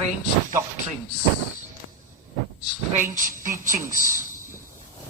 strange doctrines, strange teachings.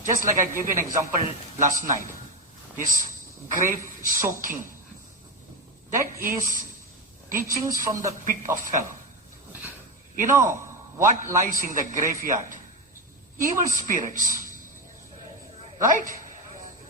Just like I gave you an example last night, this grave soaking. That is teachings from the pit of hell. You know what lies in the graveyard? Evil spirits. Right?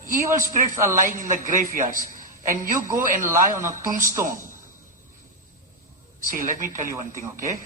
Evil spirits are lying in the graveyards, and you go and lie on a tombstone. See, let me tell you one thing, okay?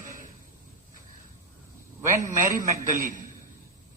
When Mary Magdalene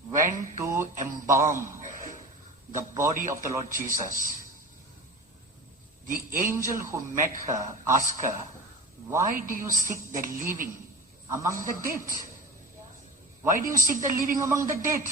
went to embalm the body of the Lord Jesus, the angel who met her asked her, "Why do you seek the living among the dead? Why do you seek the living among the dead?"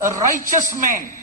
A righteous man,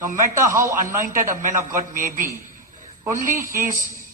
no matter how anointed a man of God may be, only his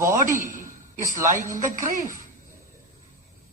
body is lying in the grave.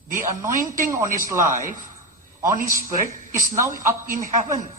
The anointing on his life, on his spirit, is now up in heaven.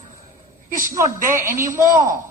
It's not there anymore.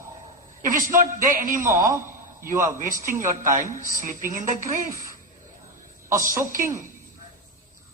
If it's not there anymore, you are wasting your time sleeping in the grave or soaking.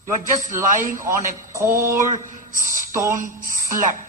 You are just lying on a cold stone slab.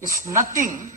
It's nothing,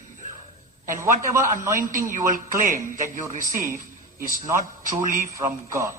and whatever anointing you will claim that you receive is not truly from God.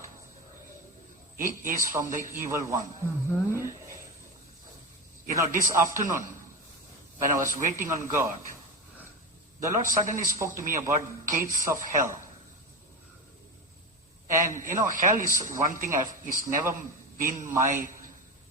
It is from the evil one. You know, this afternoon, when I was waiting on God, the Lord suddenly spoke to me about gates of hell. And you know, hell is one thing it's never been my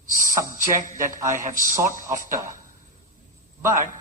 subject that I have sought after. But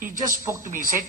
He just spoke to me, he said,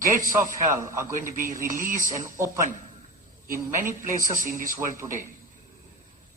gates of hell are going to be released and opened in many places in this world today.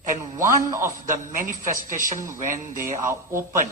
And one of the manifestation when they are open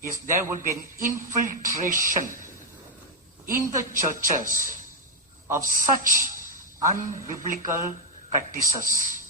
is there will be an infiltration in the churches of such unbiblical practices.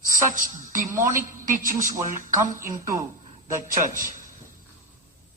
Such demonic teachings will come into the church,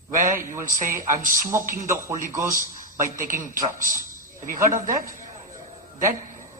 where you will say, "I'm smoking the Holy Ghost by taking drugs." Have you heard of that?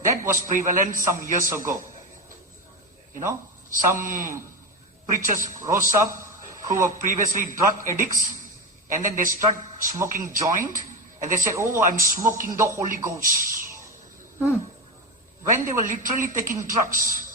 That was prevalent some years ago. You know, some preachers rose up who were previously drug addicts, and then they start smoking joint, and they said, "Oh, I'm smoking the Holy Ghost." When they were literally taking drugs.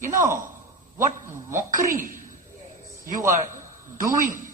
You know, what mockery you are doing,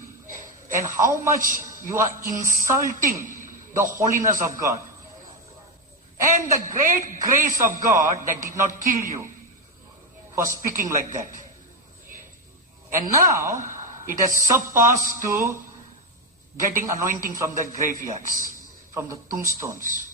and how much you are insulting the holiness of God and the great grace of God that did not kill you for speaking like that. And now it has surpassed to getting anointing from the graveyards, from the tombstones.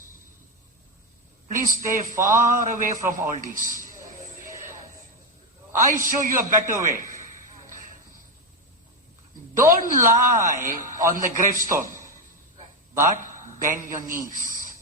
Please stay far away from all this. I show you a better way. Don't lie on the gravestone, but bend your knees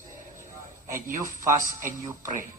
and you fast and you pray.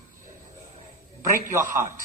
Break your heart,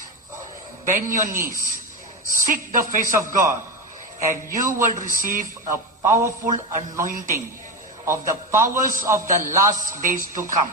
bend your knees, seek the face of God, and you will receive a powerful anointing of the powers of the last days to come.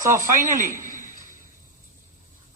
So finally,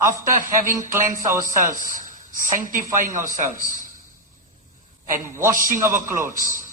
after having cleansed ourselves, sanctifying ourselves, and washing our clothes,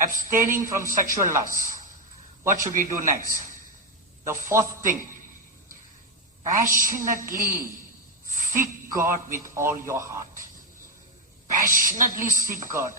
abstaining from sexual lust, what should we do next? The fourth thing, passionately seek God with all your heart. Passionately seek God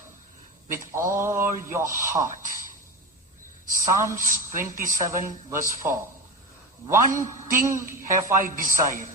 with all your heart. Psalms 27 verse 4. One thing have I desired,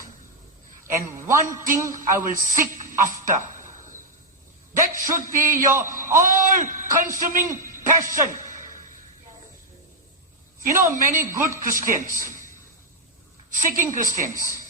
and one thing I will seek after. That should be your all-consuming passion. You know, many good Christians, seeking Christians,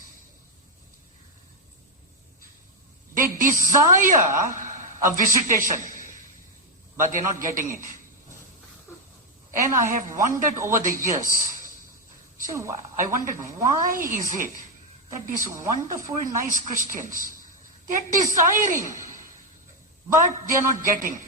they desire a visitation, but they're not getting it. And I have wondered over the years, I wondered, why is it that these wonderful, nice Christians, they're desiring, but they're not getting.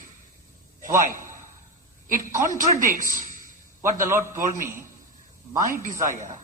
Why? It contradicts what the Lord told me. My desire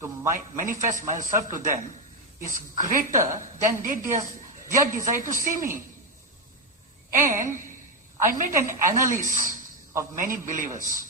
to manifest myself to them is greater than their desire to see me. And I made an analysis of many believers.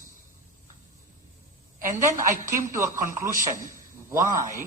And then I came to a conclusion why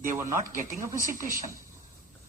they were not getting a visitation.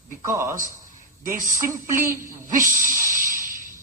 Because they simply wish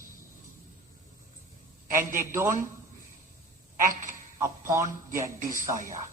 and they don't act upon their desire.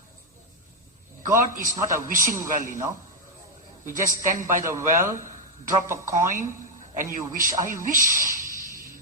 God is not a wishing well, You just stand by the well, drop a coin, and you wish, I wish.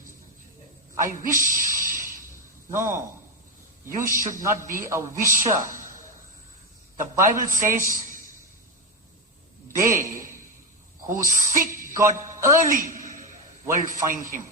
I wish. No, you should not be a wisher. The Bible says, they who seek God early will find Him.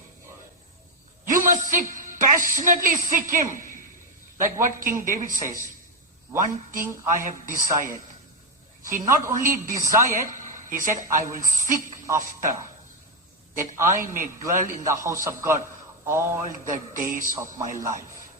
You must passionately seek Him. Like what King David says, one thing I have desired. He not only desired, he said, I will seek after, that I may dwell in the house of God all the days of my life.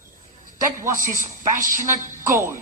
That was his passionate goal.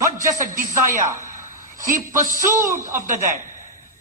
Not just a desire. He pursued after that,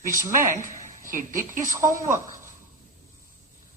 which meant he did his homework.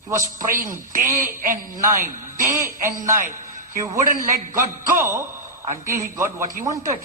He was praying day and night, day and night. He wouldn't let God go until he got what he wanted.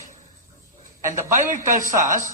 And the Bible tells us,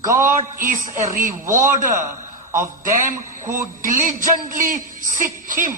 God is a rewarder of them who diligently seek Him.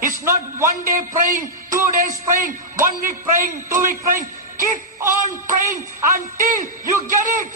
It's not one day praying, 2 days praying, 1 week praying, 2 weeks praying. Keep on praying until you get it.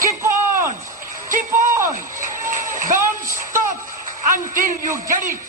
Keep on. Keep on. Don't stop until you get it.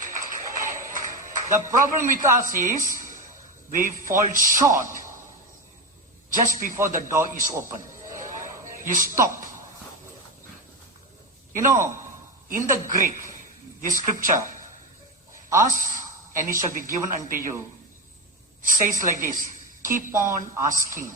The problem with us is we fall short just before the door is open. You stop. In the Greek, this scripture, ask and it shall be given unto you, says like this, keep on asking.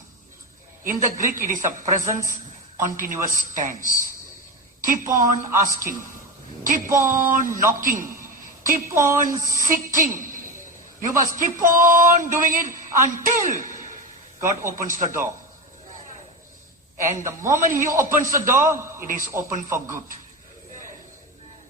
In the Greek, it is a present continuous tense. Keep on asking. Keep on knocking. Keep on seeking. You must keep on doing it until God opens the door. And the moment He opens the door, it is open for good.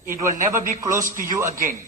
It will never be closed to you again.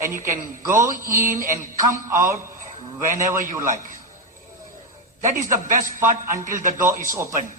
And you can go in and come out whenever you like. That is the best part until the door is open.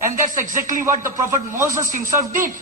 And that's exactly what the prophet Moses himself did.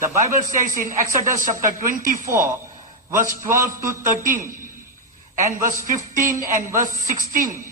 The Bible says in Exodus chapter 24, verse 12 to 13, and verse 15 and verse 16,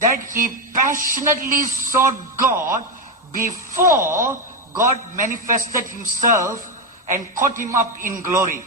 that he passionately sought God before God manifested Himself and caught him up in glory.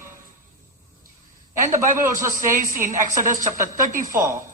And the Bible also says in Exodus chapter 34,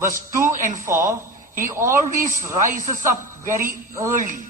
verse 2 and 4, he always rises up very early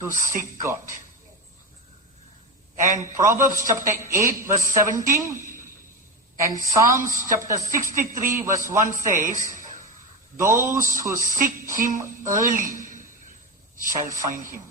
to seek God. And Proverbs chapter 8 verse 17 and Psalms chapter 63 verse 1 says, those who seek Him early shall find Him.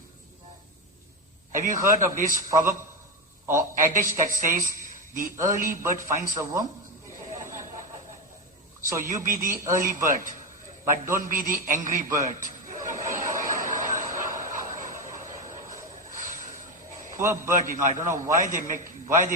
Have you heard of this proverb or adage that says, the early bird finds the worm? So you be the early bird, but don't be the angry bird. Poor bird, I don't know why they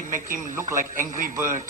make him look like angry bird.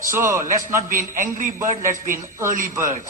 So let's not be an angry bird, let's be an early bird.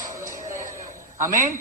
Amen?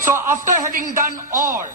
So after having done all,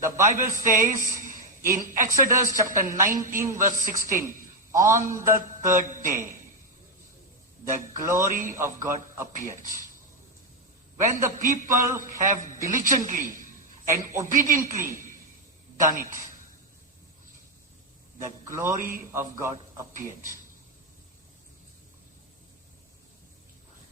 the Bible says in Exodus chapter 19 verse 16, on the third day, the glory of God appeared. When the people have diligently and obediently done it, the glory of God appeared.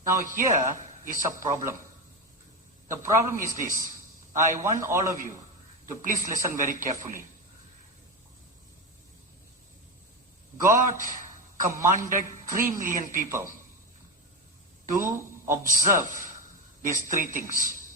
Now here is a problem. The problem is this. I want all of you to please listen very carefully. God commanded 3 million people to observe these 3 things.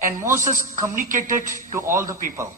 And Moses communicated to all the people.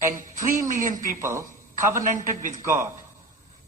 And 3 million people covenanted with God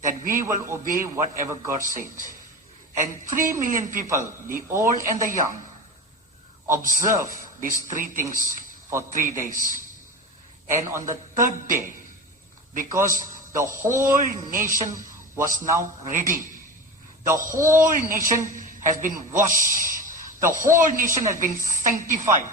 that we will obey whatever God said. And 3 million people, the old and the young, observe these 3 things for 3 days. And on the 3rd day, because the whole nation was now ready, the whole nation has been washed, the whole nation has been sanctified,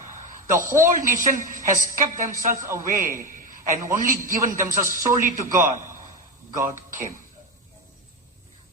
the whole nation has kept themselves away and only given themselves solely to God, God came.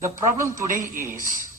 The problem today is,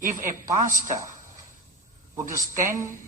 if a pastor would stand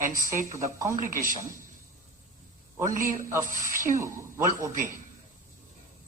and say to the congregation, only a few will obey.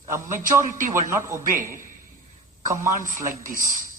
A majority will not obey commands like this.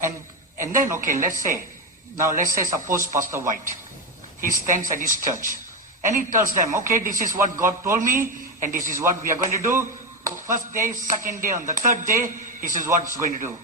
And then, okay, let's say suppose Pastor White, he stands at his church and he tells them, okay, this is what God told me and this is what we are going to do. First day, second day, on the 3rd day, this is what it's going to do.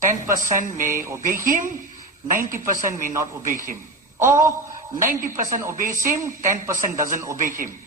10% may obey him, 90% may not obey him. Or 90% obeys him, 10% doesn't obey him.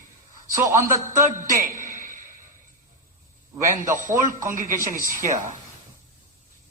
So on the 3rd day, when the whole congregation is here,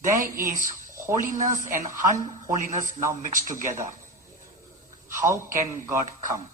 there is holiness and unholiness now mixed together. How can God come?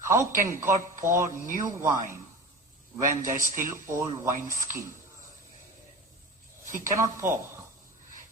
How can God pour new wine when there's still old wine skin? He cannot pour.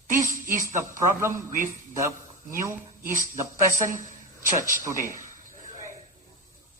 This is the problem with the present church today.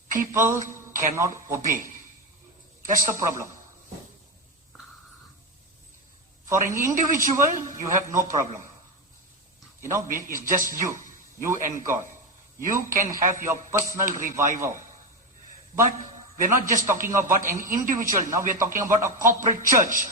People cannot obey. That's the problem. For an individual, you have no problem. It's just you and God. You can have your personal revival. But we're not just talking about an individual. Now we're talking about a corporate church.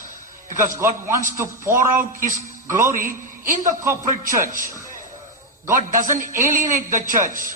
Because God wants to pour out His glory in the corporate church. God doesn't alienate the church.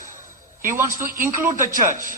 He wants to include the church.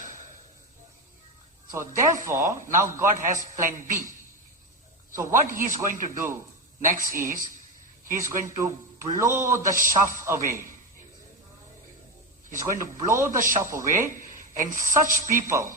So therefore, now God has plan B. So what He's going to do next is, He's going to blow the chaff away. He's going to blow the chaff away, and such people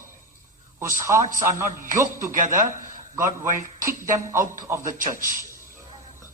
whose hearts are not yoked together, God will kick them out of the church.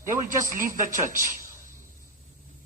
They will just leave the church.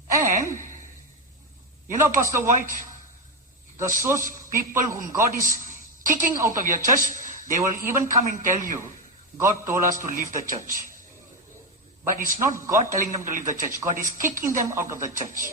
And, Pastor White, those people whom God is kicking out of your church, they will even come and tell you, God told us to leave the church. But it's not God telling them to leave the church. God is kicking them out of the church.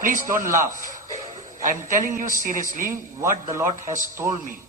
Please don't laugh. I'm telling you seriously what the Lord has told me.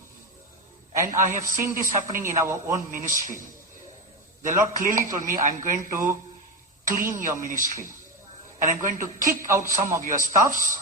And I have seen this happening in our own ministry. The Lord clearly told me, I'm going to clean your ministry. And I'm going to kick out some of your staffs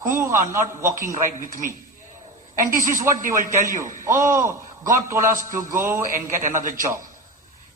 who are not walking right with me. And this is what they will tell you. Oh, God told us to go and get another job.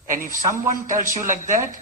And if someone tells you like that,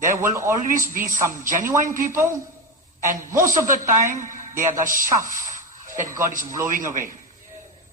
there will always be some genuine people. And most of the time, they are the chaff that God is blowing away.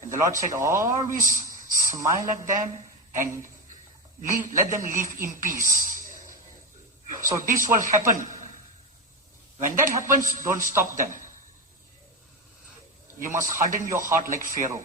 And the Lord said, always smile at them and let them live in peace. So this will happen. When that happens, don't stop them. You must harden your heart like Pharaoh.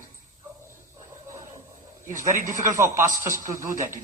It's very difficult for pastors to do that,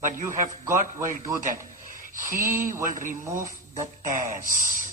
But God will do that. He will remove the tares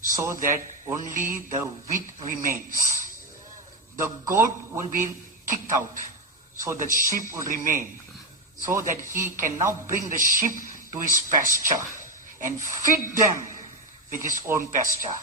so that only the wheat remains. The goat will be kicked out so that sheep will remain. So that He can now bring the sheep to His pasture and feed them with His own pasture.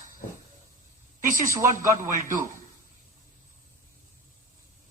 This is what God will do.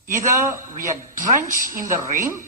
Either we are drenched in the rain,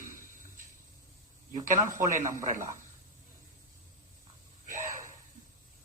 you cannot hold an umbrella.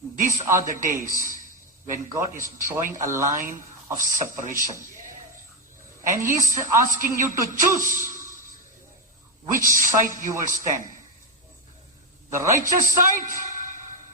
These are the days when God is drawing a line of separation. And He's asking you to choose which side you will stand. The righteous side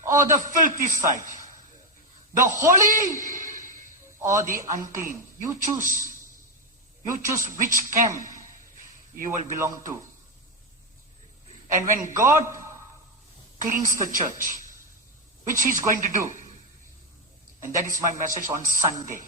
or the filthy side. The holy or the unclean. You choose. You choose which camp you will belong to. And when God cleans the church, which He's going to do, and that is my message on Sunday.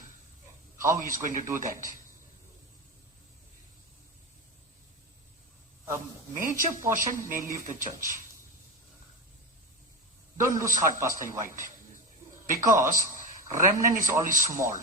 how he's going to do that. A major portion may leave the church. Don't lose heart, Pastor White, because remnant is always small.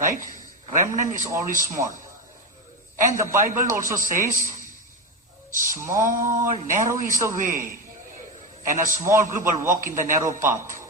Right? Remnant is always small. And the Bible also says, small, narrow is the way, and a small group will walk in the narrow path.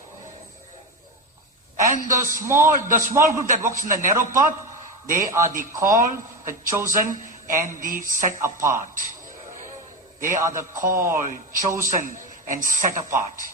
And the small group that walks in the narrow path, they are the called, the chosen, and the set apart. They are the called, chosen, and set apart.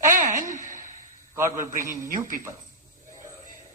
And God will bring in new people,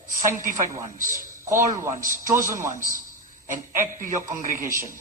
sanctified ones, called ones, chosen ones, and add to your congregation.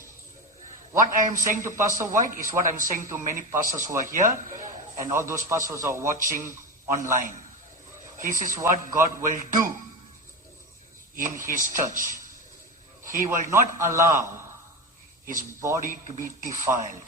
What I am saying to Pastor White is what I am saying to many pastors who are here and all those pastors who are watching online. This is what God will do in His church. He will not allow His body to be defiled.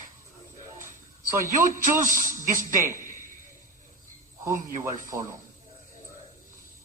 So you choose this day whom you will follow.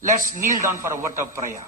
Let's kneel down for a word of prayer.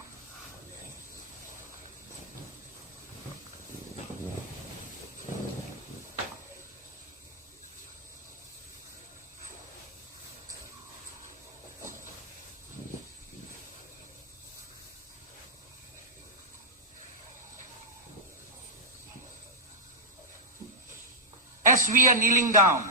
As we are kneeling down,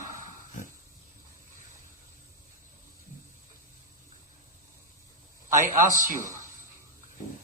I ask you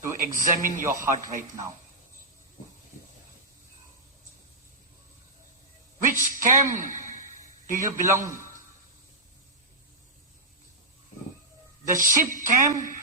to examine your heart right now. Which camp do you belong? The sheep camp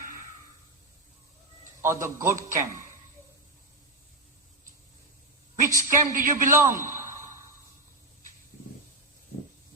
or the goat camp? Which camp do you belong?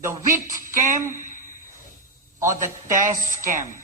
The wheat camp or the tares camp?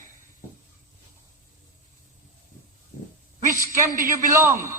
Which camp do you belong?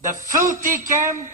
The filthy camp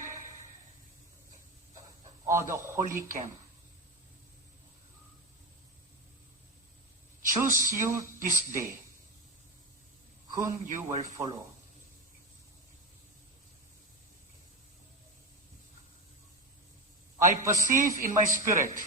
or the holy camp? Choose you this day whom you will follow. I perceive in my spirit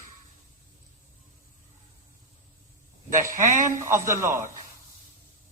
the hand of the Lord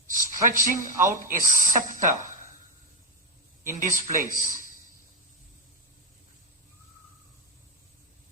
stretching out a scepter in this place.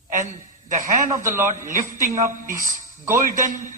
And the hand of the Lord lifting up this golden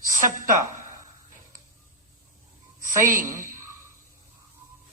scepter, saying,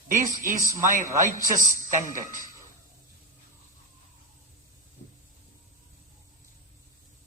"This is my righteous standard."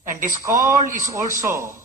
And this call is also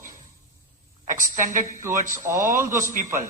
extended towards all those people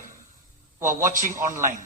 who are watching online.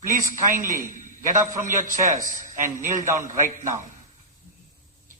Please kindly get up from your chairs and kneel down right now.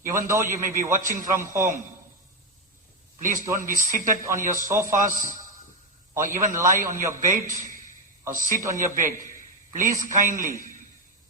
Even though you may be watching from home, please don't be seated on your sofas or even lie on your bed or sit on your bed. Please kindly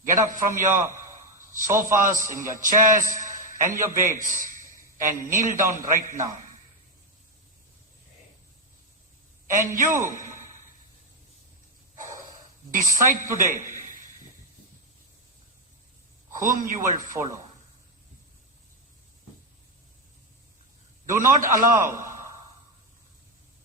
get up from your sofas and your chairs and your beds and kneel down right now. And you decide today whom you will follow. Do not allow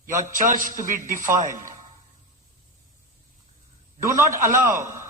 your church to be defiled. Do not allow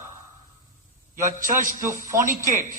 your church to fornicate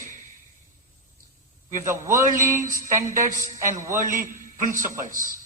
with the worldly standards and worldly principles.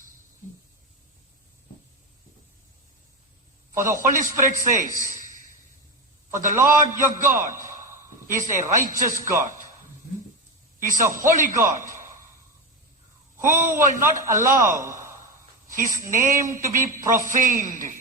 For the Holy Spirit says, "For the Lord your God is a righteous God. He is a holy God who will not allow His name to be profaned."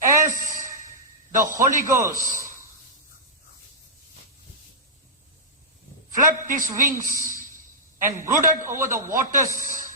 As the Holy Ghost flapped His wings and brooded over the waters,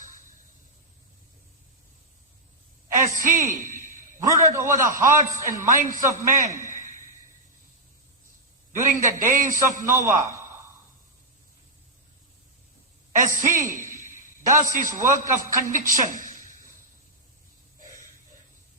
as He brooded over the hearts and minds of men during the days of Noah, as He does his work of conviction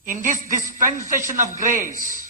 in this dispensation of grace.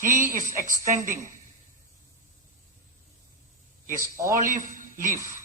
He is extending his olive leaf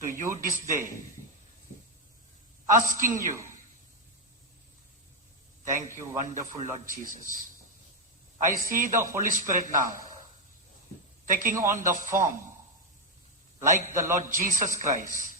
to you this day, asking you, thank you, wonderful Lord Jesus. I see the Holy Spirit now taking on the form like the Lord Jesus Christ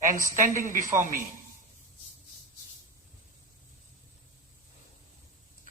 and standing before me.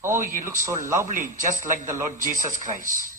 Oh, he looks so lovely, just like the Lord Jesus Christ.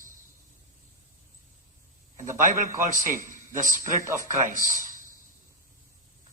And the Bible calls him the Spirit of Christ.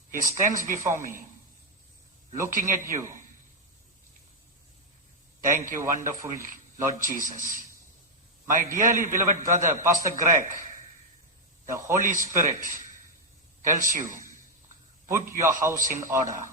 He stands before me, looking at you. Thank you, wonderful Lord Jesus. My dearly beloved brother, Pastor Greg, the Holy Spirit tells you, put your house in order.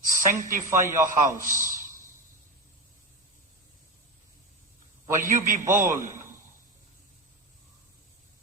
Sanctify your house. Will you be bold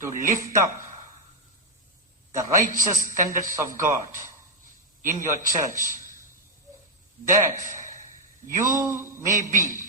to lift up the righteous standards of God in your church, that you may be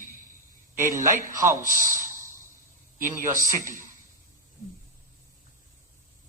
a lighthouse in your city?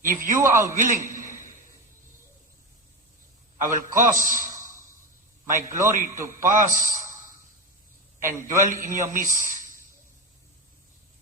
If you are willing, I will cause my glory to pass and dwell in your midst,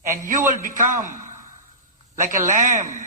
and you will become like a lamb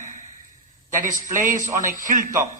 that is placed on a hilltop,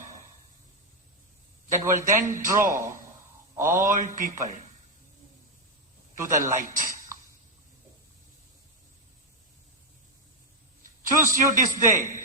that will then draw all people to the light. Choose you this day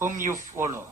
whom you follow.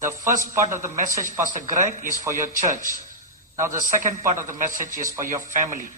The first part of the message, Pastor Greg, is for your church. Now the second part of the message is for your family.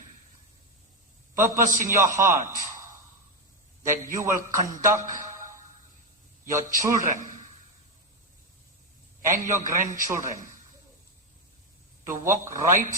Purpose in your heart that you will conduct your children and your grandchildren to walk right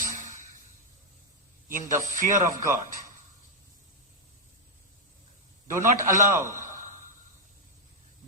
in the fear of God. Do not allow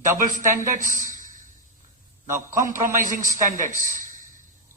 double standards nor compromising standards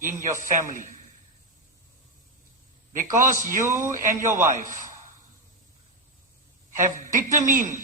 in your family, because you and your wife have determined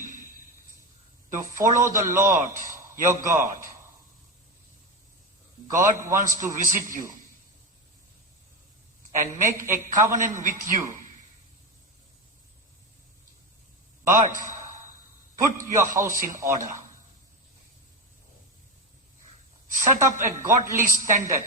to follow the Lord your God. God wants to visit you and make a covenant with you. But put your house in order. Set up a godly standard,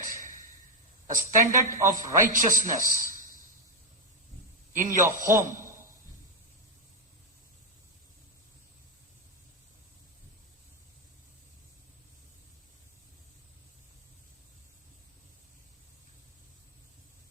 a standard of righteousness in your home.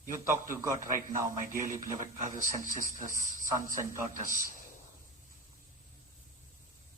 You talk to God right now, my dearly beloved brothers and sisters, sons and daughters.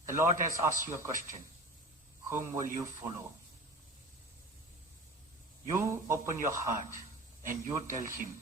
The Lord has asked you a question. Whom will you follow? You open your heart and you tell him,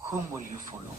whom will you follow?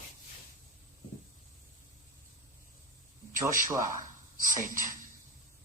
Joshua said,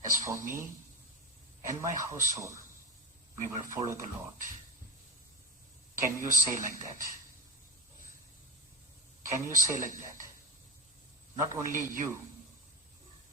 as for me and my household, we will follow the Lord. Can you say like that? Can you say like that? Not only you,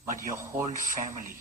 but your whole family.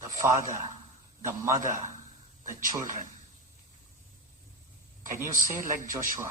The father, the mother, the children. Can you say like Joshua?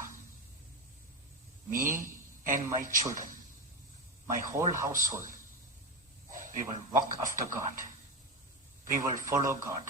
Me and my children, my whole household, we will walk after God. We will follow God.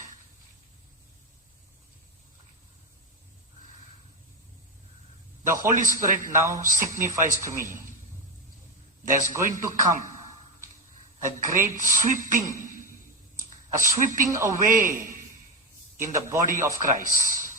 The Holy Spirit now signifies to me there's going to come a great sweeping away in the body of Christ.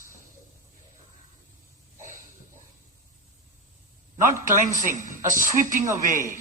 Not cleansing, a sweeping away.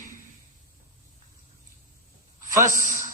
First,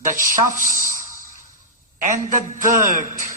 the shafts and the dirt,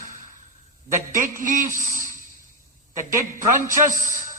the dead leaves, the dead branches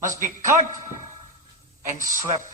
must be cut and swept.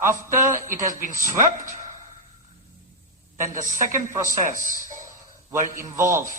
After it has been swept, then the second process will involve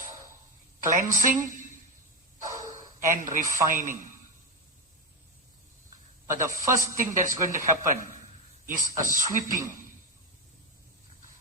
cleansing and refining. But the first thing that's going to happen is a sweeping.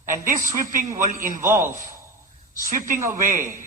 And this sweeping will involve sweeping away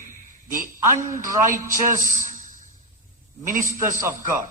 the unrighteous ministers of God,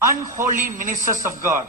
unholy ministers of God.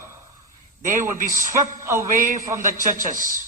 They will be swept away from the churches.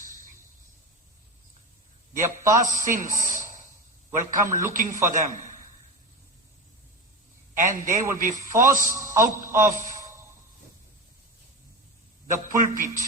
Their past sins will come looking for them. And they will be forced out of the pulpit.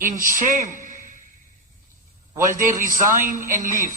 In shame, will they resign and leave?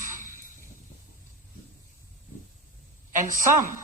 And some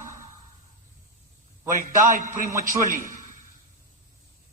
will die prematurely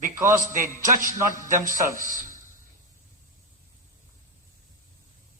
because they judge not themselves.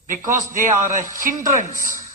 Because they are a hindrance,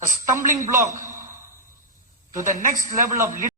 a stumbling block to the next level of leadership.